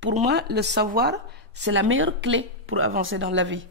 Pour moi, le savoir, c'est la meilleure clé pour avancer dans la vie.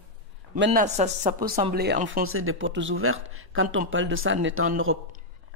Maintenant, ça peut sembler enfoncer des portes ouvertes quand on parle de ça en étant en Europe.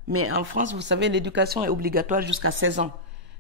Mais en France, vous savez, l'éducation est obligatoire jusqu'à 16 ans.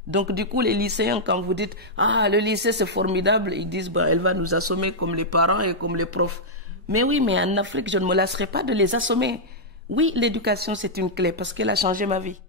Donc du coup, les lycéens, quand vous dites « Ah, le lycée, c'est formidable », ils disent bah, « Elle va nous assommer comme les parents et comme les profs ». Mais oui, mais en Afrique, je ne me lasserai pas de les assommer. Oui, l'éducation, c'est une clé parce qu'elle a changé ma vie.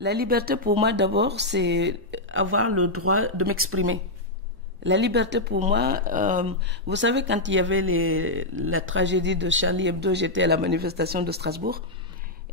La liberté pour moi d'abord, c'est avoir le droit de m'exprimer. La liberté pour moi, vous savez quand il y avait la tragédie de Charlie Hebdo, j'étais à la manifestation de Strasbourg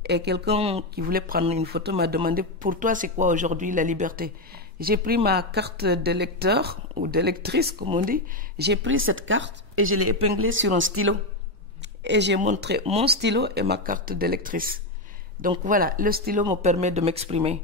et quelqu'un qui voulait prendre une photo m'a demandé pour toi c'est quoi aujourd'hui la liberté. J'ai pris ma carte d'électeur ou d'électrice comme on dit, j'ai pris cette carte et je l'ai épinglée sur un stylo et j'ai montré mon stylo et ma carte d'électrice. Donc voilà, le stylo me permet de m'exprimer.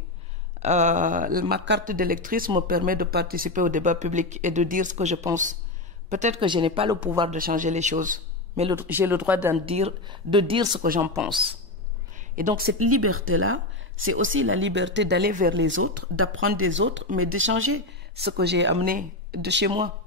Ma carte d'électrice me permet de participer au débat public et de dire ce que je pense. Peut-être que je n'ai pas le pouvoir de changer les choses, mais j'ai le droit de dire ce que j'en pense. Et donc cette liberté-là, c'est aussi la liberté d'aller vers les autres, d'apprendre des autres, mais de changer ce que j'ai amené de chez moi.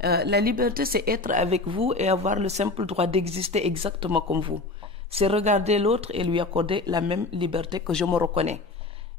La liberté, c'est être avec vous et avoir le simple droit d'exister exactement comme vous. C'est regarder l'autre et lui accorder la même liberté que je me reconnais.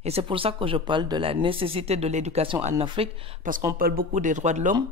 Et c'est pour ça que je parle de la nécessité de l'éducation en Afrique, parce qu'on parle beaucoup des droits de l'homme,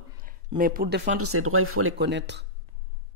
mais pour défendre ces droits, il faut les connaître.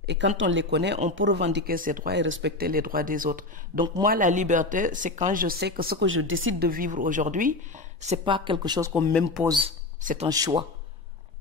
Et quand on les connaît, on peut revendiquer ces droits et respecter les droits des autres. Donc moi, la liberté, c'est quand je sais que ce que je décide de vivre aujourd'hui, c'est pas quelque chose qu'on m'impose, c'est un choix.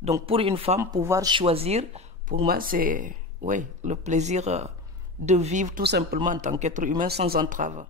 Donc pour une femme, pouvoir choisir, pour moi, c'est oui, le plaisir de vivre tout simplement en tant qu'être humain sans entrave.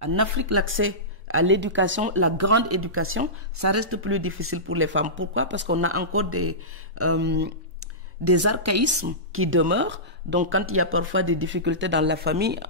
En Afrique, l'accès à l'éducation, la grande éducation, ça reste plus difficile pour les femmes. Pourquoi? Parce qu'on a encore des archaïsmes qui demeurent. Donc quand il y a parfois des difficultés dans la famille,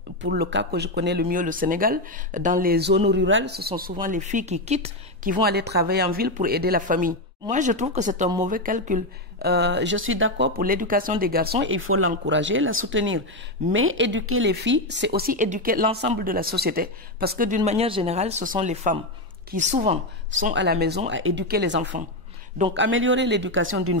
pour le cas que je connais le mieux, le Sénégal, dans les zones rurales, ce sont souvent les filles qui quittent, qui vont aller travailler en ville pour aider la famille. Moi, je trouve que c'est un mauvais calcul. Je suis d'accord pour l'éducation des garçons et il faut l'encourager, la soutenir. Mais éduquer les filles, c'est aussi éduquer l'ensemble de la société. Parce que d'une manière générale, ce sont les femmes qui souvent sont à la maison à éduquer les enfants. Donc améliorer l'éducation d'une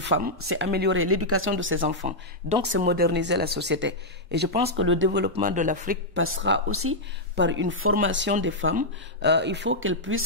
femme, c'est améliorer l'éducation de ses enfants. Donc c'est moderniser la société. Et je pense que le développement de l'Afrique passera aussi par une formation des femmes. Il faut qu'elles puissent